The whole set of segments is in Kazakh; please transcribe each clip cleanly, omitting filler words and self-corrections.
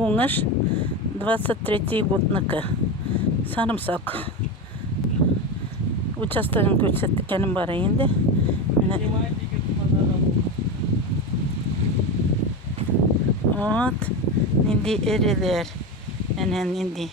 Оңаш 23 годныкі. Sarımsak. Участогын көрсетті кәнім бар енді. Вот. Енді әрелер. Әнен енді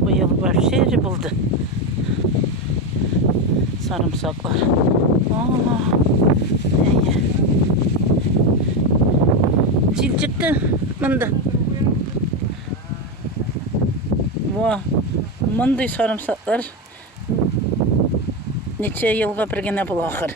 бұйыл бар шері болды. Sarımsaklar. Çil çıktı. Mındı. Мындай sarımsaklar нече yılga bir gene бұл ақыр.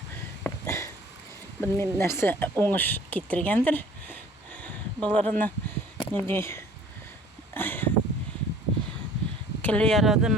Білмейм нәрсе оңыш кетіргендір. Бұларыны нендей кілі ярады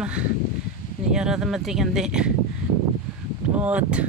ма дегендей. Вот.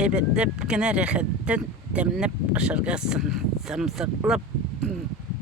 Әбеттеп гene рәхеттен дәмнеп ашарға sarımsaklап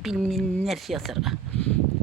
пельменер ясарға.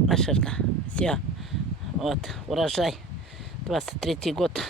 Ашарға. Все. Вот. Урожай. 23 год.